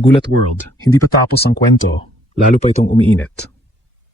Kagulat World, hindi pa tapos ang kwento, lalo pa itong umiinit.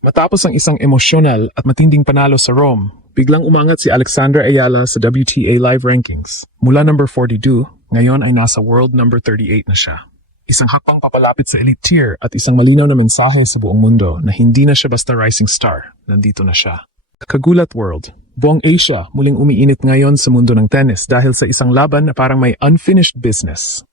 Matapos ang isang emosyonal at matinding panalo sa Rome, biglang umangat si Alexandra Ayala sa WTA Live Rankings. Mula number 42, ngayon ay nasa world number 38 na siya. Isang hakbang papalapit sa elite tier at isang malinaw na mensahe sa buong mundo na hindi na siya basta rising star, nandito na siya. Kagulat World, buong Asia muling umiinit ngayon sa mundo ng tennis dahil sa isang laban na parang may unfinished business.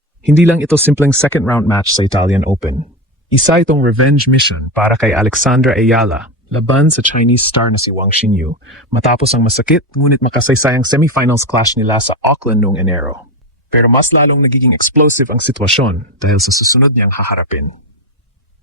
Hindi lang ito simpleng second round match sa Italian Open. Isa itong revenge mission para kay Alexandra Ayala, laban sa Chinese star na si Wang Xinyu, matapos ang masakit ngunit makasaysayang semifinals clash nila sa Auckland noong Enero. Pero mas lalong nagiging explosive ang sitwasyon dahil sa susunod niyang haharapin.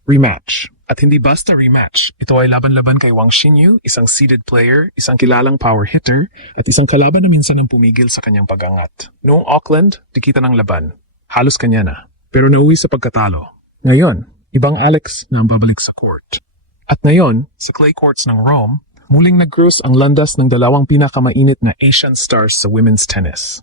Rematch. At hindi basta rematch, ito ay laban-laban kay Wang Xinyu, isang seeded player, isang kilalang power hitter, at isang kalaban na minsan ang pumigil sa kanyang pag-angat. Noong Auckland, dikita ng laban. Halos kanya na, pero nauwi sa pagkatalo. Ngayon, ibang Alex na ang babalik sa court. At ngayon, sa clay courts ng Rome, muling nag-cruise ang landas ng dalawang pinakamainit na Asian stars sa women's tennis.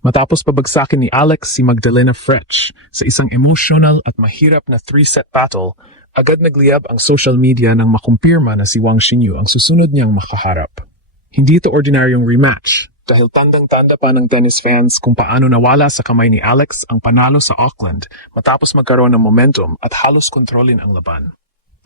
Matapos pabagsakin ni Alex si Magdalena Frech sa isang emotional at mahirap na 3-set battle, agad nagliyab ang social media nang makumpirma na si Wang Xinyu ang susunod niyang makaharap. Hindi ito ordinaryong rematch, dahil tandang-tanda pa ng tennis fans kung paano nawala sa kamay ni Alex ang panalo sa Auckland matapos magkaroon ng momentum at halos kontrolin ang laban.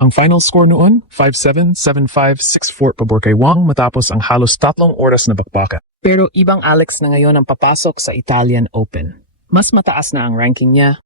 Ang final score noon, 5-7, 7-5, 6-4 pabor kay Wang matapos ang halos 3 oras na bakbakan. Pero ibang Alex na ngayon ang papasok sa Italian Open. Mas mataas na ang ranking niya.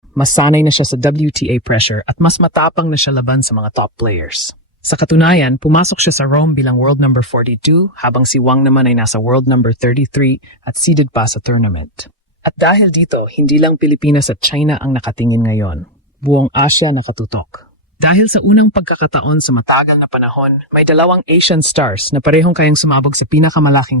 Mas sanay na siya sa WTA pressure at mas matapang na siya laban sa mga top players. Sa katunayan, pumasok siya sa Rome bilang world number 42 habang si Wang naman ay nasa world number 33 at seeded pa sa tournament. At dahil dito, hindi lang Pilipinas at China ang nakatingin ngayon. Buong Asia nakatutok. Dahil sa unang pagkakataon sa matagal na panahon, may dalawang Asian stars na parehong kayang sumabog sa pinakamalaking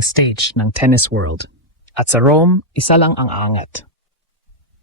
stage ng tennis world. At sa Rome, isa lang ang aangat.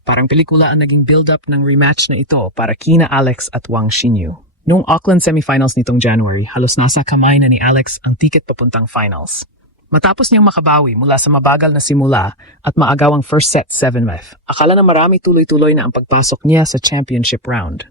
Parang pelikula ang naging build-up ng rematch na ito para kina Alex at Wang Xinyu. Noong Auckland semifinals nitong January, halos nasa kamay na ni Alex ang ticket papuntang finals. Matapos niyang makabawi mula sa mabagal na simula at maagawang first set 7-5, akala na marami tuloy-tuloy na ang pagpasok niya sa championship round.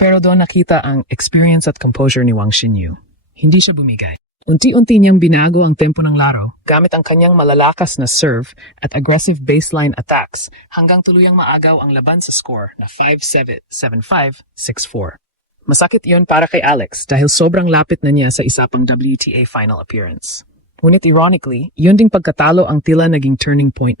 Pero doon nakita ang experience at composure ni Wang Xinyu. Hindi siya bumigay. Unti-unti niyang binago ang tempo ng laro gamit ang kanyang malalakas na serve at aggressive baseline attacks hanggang tuluyang maagaw ang laban sa score na 5-7, 7-5, 6-4. Masakit iyon para kay Alex dahil sobrang lapit na niya sa isa pang WTA final appearance. Ngunit ironically, iyon ding pagkatalo ang tila naging turning point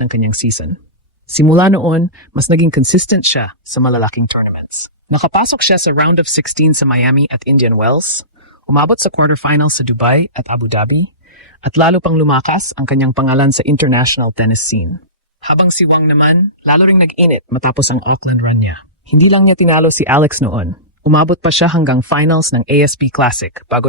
ng kanyang season. Simula noon, mas naging consistent siya sa malalaking tournaments. Nakapasok siya sa round of 16 sa Miami at Indian Wells, umabot sa quarterfinals sa Dubai at Abu Dhabi, at lalo pang lumakas ang kanyang pangalan sa international tennis scene. Habang si Wang naman, lalo ring nag-init matapos ang Auckland run niya. Hindi lang niya tinalo si Alex noon. Umabot pa siya hanggang finals ng ASP Classic bago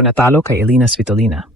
natalo kay Elina Svitolina.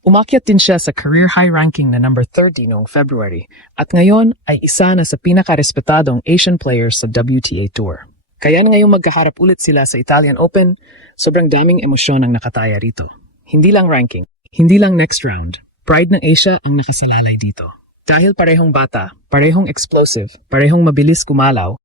Umakyat din siya sa career high ranking na number 30 noong February at ngayon ay isa na sa pinakarespetadong Asian players sa WTA Tour. Kaya na ngayong magkaharap ulit sila sa Italian Open, sobrang daming emosyon ang nakataya rito. Hindi lang ranking, hindi lang next round, pride ng Asia ang nakasalalay dito. Dahil parehong bata, parehong explosive, parehong mabilis kumalaw,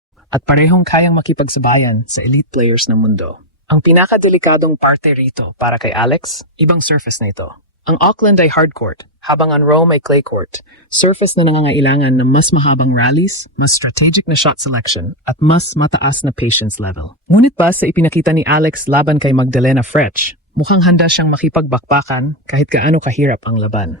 at parehong kayang makipagsabayan sa elite players ng mundo. Ang pinakadelikadong parte rito para kay Alex, ibang surface na ito. Ang Auckland ay hard court, habang ang Rome ay clay court. Surface na nangangailangan ng mas mahabang rallies, mas strategic na shot selection, at mas mataas na patience level. Ngunit ba sa ipinakita ni Alex laban kay Magdalena Frech, mukhang handa siyang makipagbakbakan kahit gaano kahirap ang laban.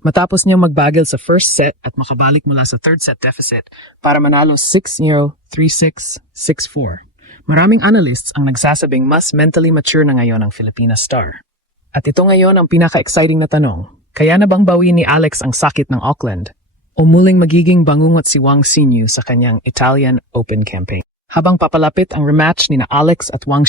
Matapos niyang magbagel sa first set at makabalik mula sa third set deficit para manalo 6-0, 3-6, 6-4. Maraming analysts ang nagsasabing mas mentally mature na ngayon ang Filipina star. At ito ngayon ang pinaka-exciting na tanong, kaya na bang bawi ni Alex ang sakit ng Auckland? O muling magiging bangungot si Wang Xinyu sa kanyang Italian Open campaign? Habang papalapit ang rematch ni na Alex at Wang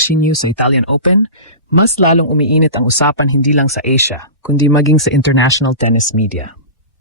Xinyu sa Italian Open, mas lalong umiinit ang usapan hindi lang sa Asia, kundi maging sa international tennis media.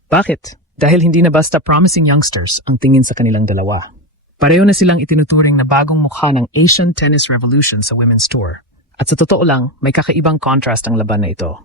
Bakit? Dahil hindi na basta promising youngsters ang tingin sa kanilang dalawa. Pareho na silang itinuturing na bagong mukha ng Asian tennis revolution sa women's tour. At sa totoo lang, may kakaibang contrast ang laban na ito.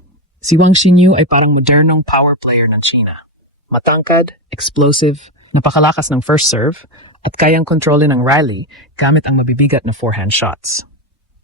Si Wang Xinyu ay parang modernong power player ng China. Matangkad, explosive, napakalakas ng first serve, at kayang kontrolin ng rally gamit ang mabibigat na forehand shots.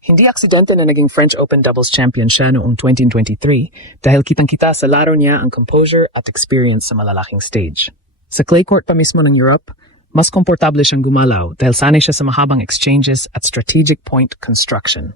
Hindi aksidente na naging French Open doubles champion siya noong 2023 dahil kitang-kita sa laro niya ang composure at experience sa malalaking stage. Sa clay court pa mismo ng Europe, mas komportable siyang gumalaw dahil sanay siya sa mahabang exchanges at strategic point construction.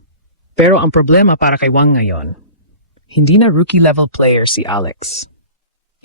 Pero ang problema para kay Wang ngayon, hindi na rookie-level player si Alex.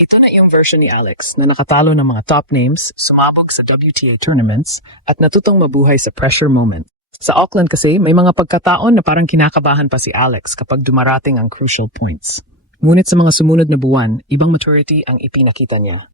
Ito na yung version ni Alex na nakatalo ng mga top names, sumabog sa WTA tournaments, at natutong mabuhay sa pressure moment. Sa Auckland kasi, may mga pagkataon na parang kinakabahan pa si Alex kapag dumarating ang crucial points. Ngunit sa mga sumunod na buwan, ibang maturity ang ipinakita niya.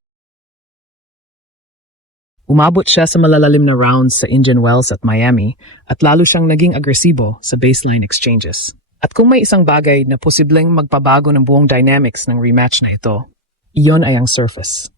Umabot siya sa malalalim na rounds sa Indian Wells at Miami at lalo siyang naging agresibo sa baseline exchanges. At kung may isang bagay na posibleng magpabago ng buong dynamics ng rematch na ito, iyon ay ang surface.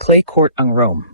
Clay court ang Rome.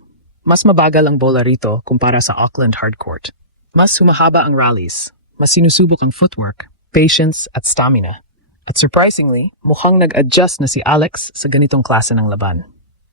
Mas mabagal ang bola rito kumpara sa Auckland hardcourt. Mas humahaba ang rallies, mas sinusubok ang footwork, patience at stamina. At surprisingly, mukhang nag-adjust na si Alex sa ganitong klase ng laban.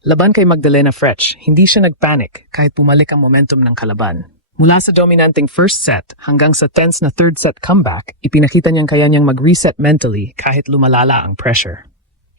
Laban kay Magdalena Frech, hindi siya nagpanic kahit pumalik ang momentum ng kalaban. Mula sa dominanting first set hanggang sa tense na third set comeback, ipinakita niyang kaya niyang mag-reset mentally kahit lumalala ang pressure.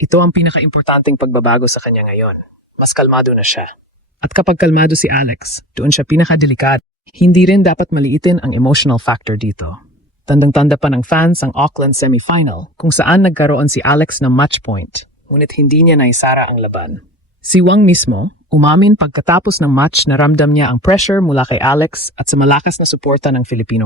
Ito ang pinaka-importanting pagbabago sa kanya ngayon. Mas kalmado na siya. At kapag kalmado si Alex, doon siya pinaka-delikado. Hindi rin dapat maliitin ang emotional factor dito. Tandang-tanda pa ng fans ang Auckland semifinal kung saan nagkaroon si Alex ng match point, ngunit hindi niya naisara ang laban. Si Wang mismo, umamin pagkatapos ng match na ramdam niya ang pressure mula kay Alex at sa malakas na suporta ng Filipino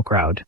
crowd.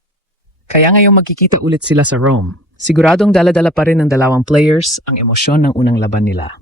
Kaya ngayong magkikita ulit sila sa Rome, siguradong dala-dala pa rin ng dalawang players ang emosyon ng unang laban nila.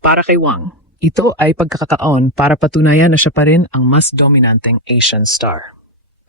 Para kay Wang, ito ay pagkakataon para patunayan na siya pa rin ang mas dominanteng Asian star.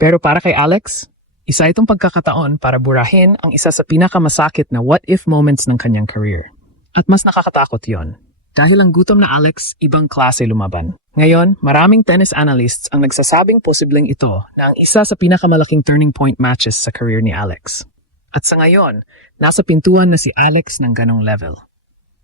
Pero para kay Alex, isa itong pagkakataon para burahin ang isa sa pinakamasakit na what-if moments ng kanyang career. At mas nakakatakot yon. Dahil ang gutom na Alex, ibang klase lumaban. Ngayon, maraming tennis analysts ang nagsasabing posibleng ito na ang isa sa pinakamalaking turning point matches sa career ni Alex. At sa ngayon, nasa pintuan na si Alex ng ganong level.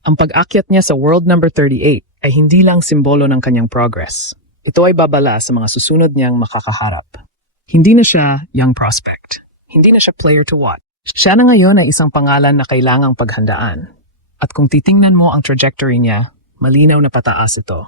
Ang pag-akyat niya sa world number 38 ay hindi lang simbolo ng kanyang progress. Ito ay babala sa mga susunod niyang makakaharap. Hindi na siya young prospect. Hindi na siya player to watch. Siya na ngayon ay isang pangalan na kailangang paghandaan. At kung titingnan mo ang trajectory niya, malinaw na pataas ito.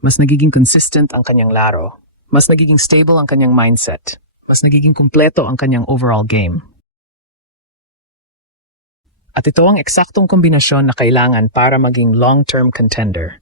Mas nagiging consistent ang kanyang laro. Mas nagiging stable ang kanyang mindset. Mas nagiging kumpleto ang kanyang overall game. At ito ang eksaktong kombinasyon na kailangan para maging long-term contender.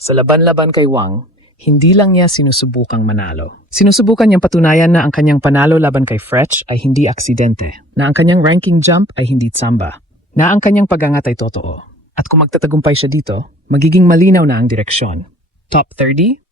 Sa laban-laban kay Wang, hindi lang niya sinusubukang manalo. Sinusubukan niyang patunayan na ang kanyang panalo laban kay Frech ay hindi aksidente, na ang kanyang ranking jump ay hindi tsamba, na ang kanyang pag-angat ay totoo. At kung magtatagumpay siya dito, magiging malinaw na ang direksyon. Top 30?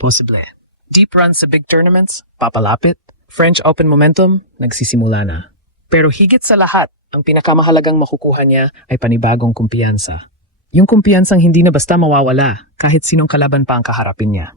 Posible. Deep runs sa big tournaments? Papalapit. French Open momentum? Nagsisimula na. Pero higit sa lahat, ang pinakamahalagang makukuha niya ay panibagong kumpiyansa. Yung kumpiyansang hindi na basta mawawala kahit sinong kalaban pa ang kaharapin niya.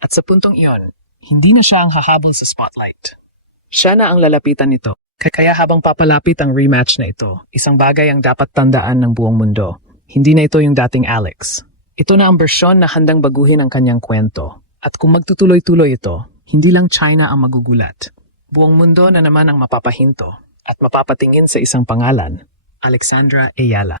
At sa puntong iyon, hindi na siya ang hahabol sa spotlight. Siya na ang lalapitan nito. Kaya habang papalapit ang rematch na ito, isang bagay ang dapat tandaan ng buong mundo. Hindi na ito yung dating Alex. Ito na ang bersyon na handang baguhin ang kanyang kwento. At kung magtutuloy-tuloy ito, hindi lang China ang magugulat. Buong mundo na naman ang mapapahinto at mapapatingin sa isang pangalan, Alexandra Ayala.